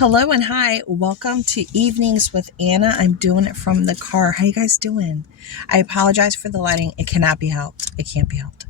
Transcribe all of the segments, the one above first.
Hello and hi. Welcome to Evenings with Anna. I'm doing it from the car. How you guys doing? I apologize for the lighting. It cannot be helped. It can't be helped.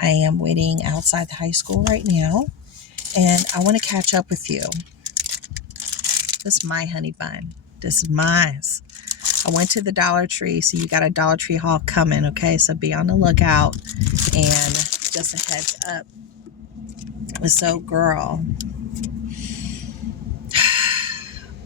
I am waiting outside the high school right now, and I want to catch up with you. This is my honey bun. This is mine. I went to the Dollar Tree, so you got a Dollar Tree haul coming, okay? So be on the lookout. And just a heads up. So, girl,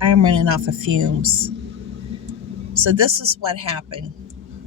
I am running off of fumes. So this is what happened.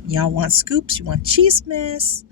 Y'all want scoops? You want chismes?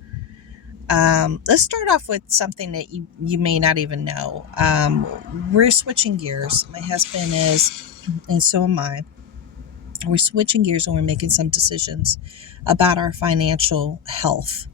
Let's start off with something that you may not even know. We're switching gears. My husband is, and so am I. We're switching gears and we're making some decisions about our financial health.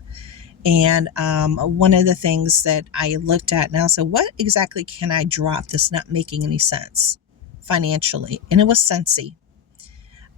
And one of the things that I looked at now, so what exactly can I drop that's not making any sense financially? And it was Sensi.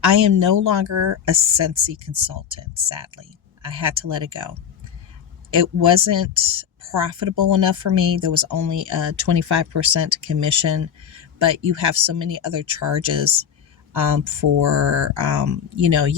I am no longer a Sensi consultant, sadly. I had to let it go. It wasn't profitable enough for me. There was only a 25% commission, but you have so many other charges you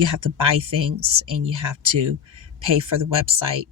have to buy things and you have to pay for the website.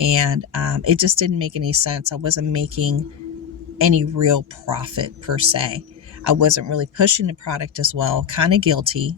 And it just didn't make any sense. I wasn't making any real profit per se. I wasn't really pushing the product as well, kind of guilty,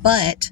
but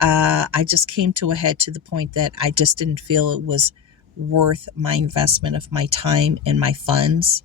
I just came to a head to the point that I just didn't feel it was worth my investment of my time and my funds.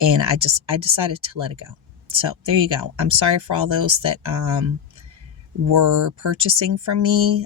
And I decided to let it go. So there you go. I'm sorry for all those that were purchasing from me.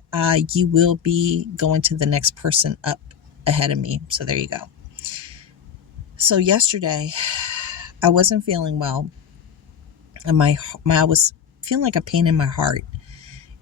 You will be going to the next person up ahead of me. So there you go. So yesterday I wasn't feeling well, and I was feeling like a pain in my heart,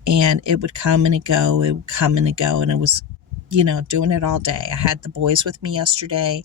and it would come and go. It would come and go, and it was, doing it all day. I had the boys with me yesterday.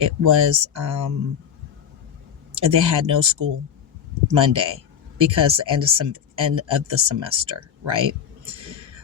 It was they had no school Monday because the end of the semester, right?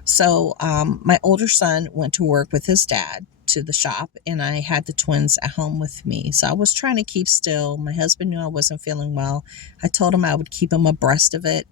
So my older son went to work with his dad to the shop, and I had the twins at home with me. So I was trying to keep still. My husband knew I wasn't feeling well. I told him I would keep him abreast of it,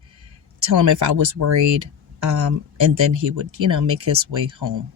tell him if I was worried, and then he would, make his way home.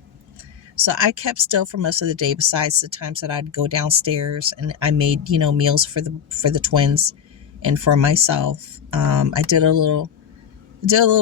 So I kept still for most of the day, besides the times that I'd go downstairs and I made, meals for the twins and for myself. I did a little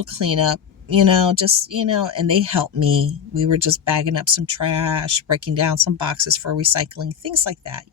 cleanup, and they helped me. We were just bagging up some trash, breaking down some boxes for recycling, things like that,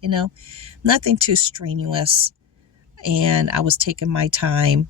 nothing too strenuous. And I was taking my time.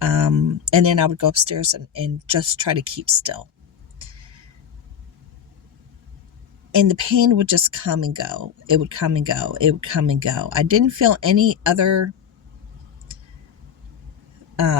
And then I would go upstairs and just try to keep still. And the pain would just come and go. It would come and go. It would come and go. I didn't feel any other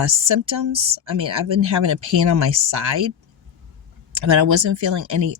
symptoms. I mean, I've been having a pain on my side, but I wasn't feeling any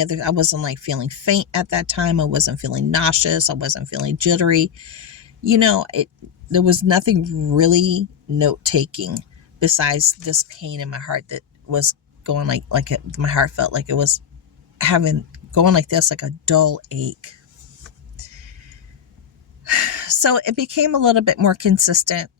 other. I wasn't like feeling faint at that time. I wasn't feeling nauseous. I wasn't feeling jittery. There was nothing really note taking besides this pain in my heart that was going my heart felt like it was going like this, like a dull ache. So it became a little bit more consistent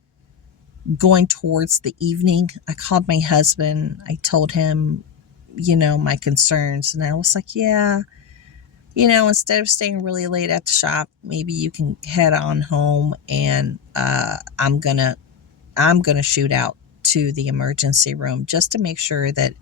going towards the evening. I called my husband. I told him, my concerns. And I was like, yeah, instead of staying really late at the shop, maybe you can head on home, and I'm gonna shoot out to the emergency room just to make sure that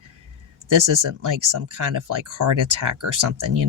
this isn't like some kind of like heart attack or something.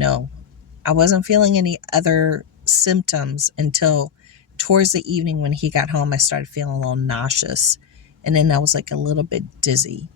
I wasn't feeling any other symptoms until towards the evening. When he got home, I started feeling a little nauseous, and then I was like a little bit dizzy.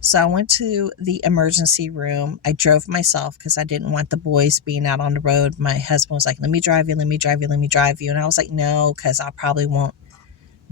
So I went to the emergency room. I drove myself because I didn't want the boys being out on the road. My husband was like, let me drive you. And I was like, no, because I probably won't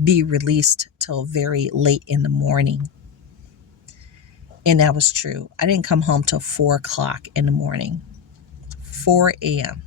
be released till very late in the morning. And that was true. I didn't come home till 4 o'clock in the morning, 4 a.m.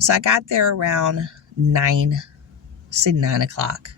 So I got there around 9 o'clock,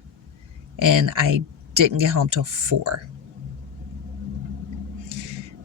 and I didn't get home till 4.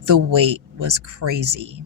The wait was crazy,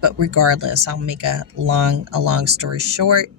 but regardless, I'll make a long story short.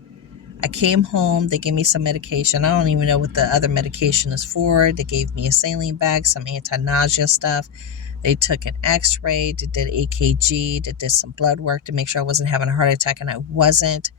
I came home. They gave me some medication. I don't even know what the other medication is for. They gave me a saline bag, some anti-nausea stuff. They took an x-ray, they did EKG, they did some blood work to make sure I wasn't having a heart attack, and I wasn't.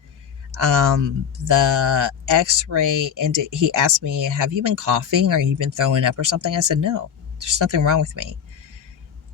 The x-ray, and he asked me, have you been coughing or you been throwing up or something? I said, no, there's nothing wrong with me.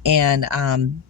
And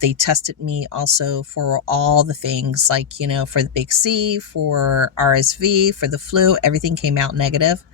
they tested me also for all the things, like, for the big C, for RSV, for the flu. Everything came out negative.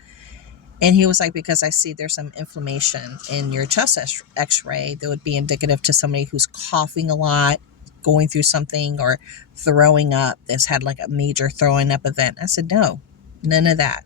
And he was like, because I see there's some inflammation in your chest x-ray that would be indicative to somebody who's coughing a lot, going through something, or throwing up, that's had like a major throwing up event. I said, no, none of that.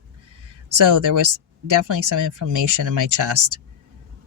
So there was definitely some inflammation in my chest,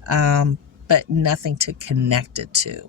but nothing to connect it to.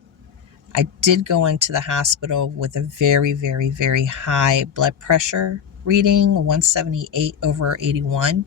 I did go into the hospital with a very, very, very high blood pressure reading, 178 over 81.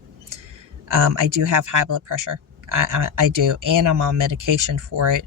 I do have high blood pressure. I do, and I'm on medication for it.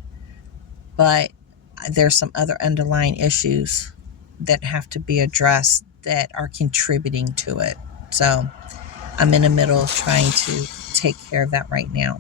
But there's some other underlying issues that have to be addressed that are contributing to it. So I'm in the middle of trying to take care of that right now.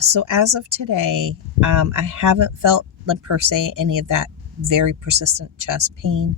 So as of today, I haven't felt, like, per se, any of that very persistent chest pain.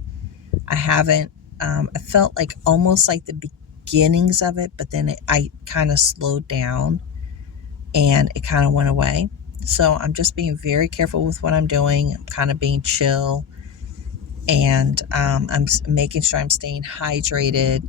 I haven't. I felt like almost like the beginnings of it, but then I kind of slowed down and it kind of went away. So I'm just being very careful with what I'm doing. I'm kind of being chill, and I'm making sure I'm staying hydrated.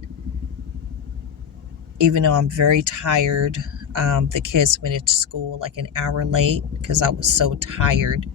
Even though I'm very tired, the kids made it to school like an hour late because I was so tired.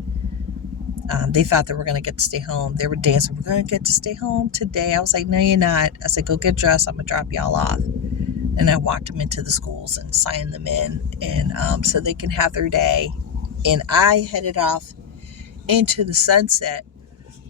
They thought they were going to get to stay home. They were dancing, we're going to get to stay home today. I was like, no, you're not. I said, go get dressed. I'm going to drop y'all off. And I walked them into the schools and signed them in, and so they can have their day. And I headed off into the sunset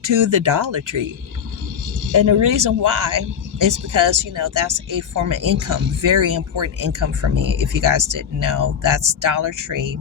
to the Dollar Tree. And the reason why is because, that's a form of income, very important income for me. If you guys didn't know, that's Dollar Tree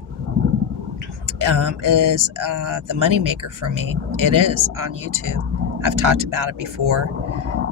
is the moneymaker for me. It is on YouTube. I've talked about it before.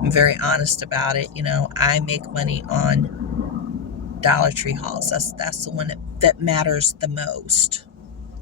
I'm very honest about it. I make money on Dollar Tree hauls. That's the one that matters the most,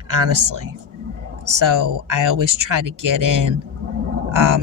honestly. So I always try to get in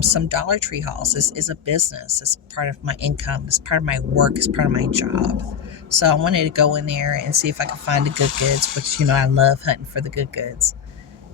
some Dollar Tree hauls. Is a business. It's part of my income. It's part of my work. It's part of my job. So I wanted to go in there and see if I could find the good goods, which, I love hunting for the good goods.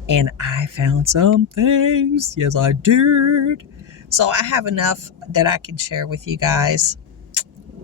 And I found some things. Yes, I did. So I have enough that I can share with you guys.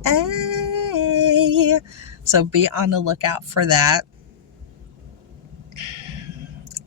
Hey. So be on the lookout for that.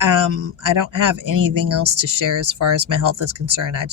I don't have anything else to share as far as my health is concerned. I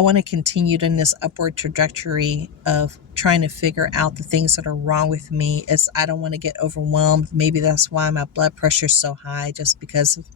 want to continue in this upward trajectory of trying to figure out the things that are wrong with me. I don't want to get overwhelmed. Maybe that's why my blood pressure is so high, just because of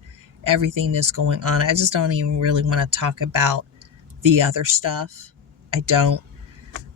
everything that's going on. I just don't even really want to talk about the other stuff. I don't.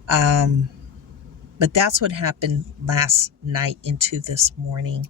But that's what happened last night into this morning.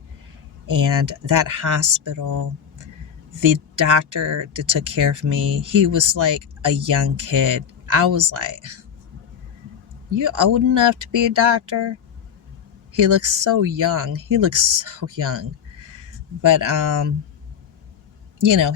And that hospital, the doctor that took care of me, he was like a young kid. I was like, you old enough to be a doctor? He looks so young. But,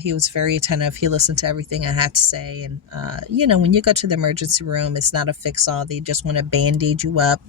he was very attentive. He listened to everything I had to say. And, when you go to the emergency room, it's not a fix-all. They just want to band-aid you up,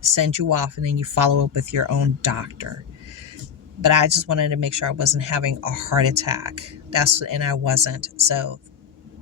send you off, and then you follow up with your own doctor. But I just wanted to make sure I wasn't having a heart attack. And I wasn't. So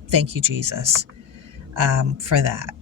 thank you, Jesus, for that.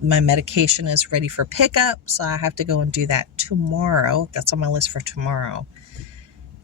My medication is ready for pickup, so I have to go and do that tomorrow. That's on my list for tomorrow.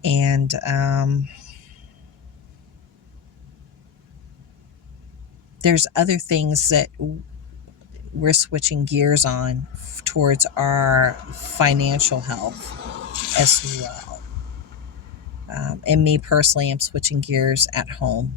And there's other things that we're switching gears on towards our financial health as well. And me personally, I'm switching gears at home,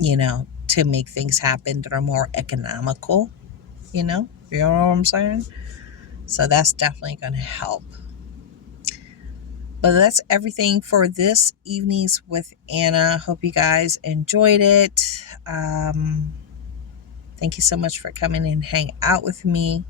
to make things happen that are more economical, you know what I'm saying? So that's definitely going to help. But that's everything for this evening's with Anna. Hope you guys enjoyed it. Thank you so much for coming and hang out with me.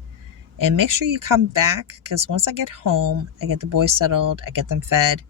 And make sure you come back, because once I get home, I get the boys settled, I get them fed,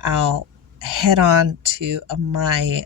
I'll head on to my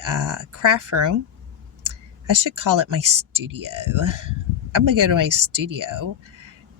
craft room. I should call it my studio. I'm going to go to my studio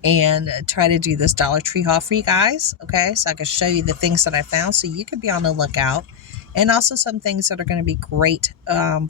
and try to do this Dollar Tree haul for you guys. Okay, so I can show you the things that I found so you can be on the lookout. And also some things that are going to be great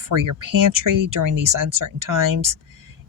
for your pantry during these uncertain times.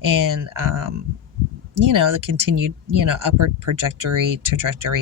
And, the continued, upward trajectory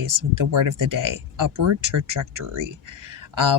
is the word of the day. Upward trajectory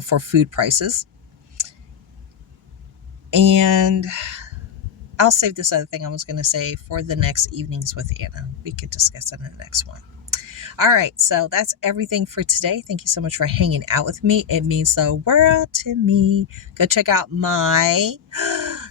for food prices. And I'll save this other thing I was going to say for the next evenings with Anna. We could discuss it in the next one. All right, so that's everything for today. Thank you so much for hanging out with me. It means the world to me. Go check out my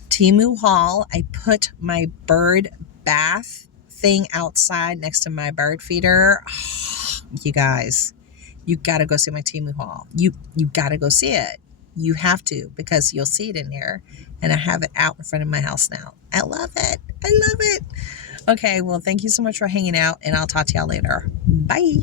Temu haul. I put my bird bath thing outside next to my bird feeder. You guys, you got to go see my Temu haul. You got to go see it. You have to, because you'll see it in there. And I have it out in front of my house now. I love it. I love it. Okay, well, thank you so much for hanging out, and I'll talk to y'all later. Bye.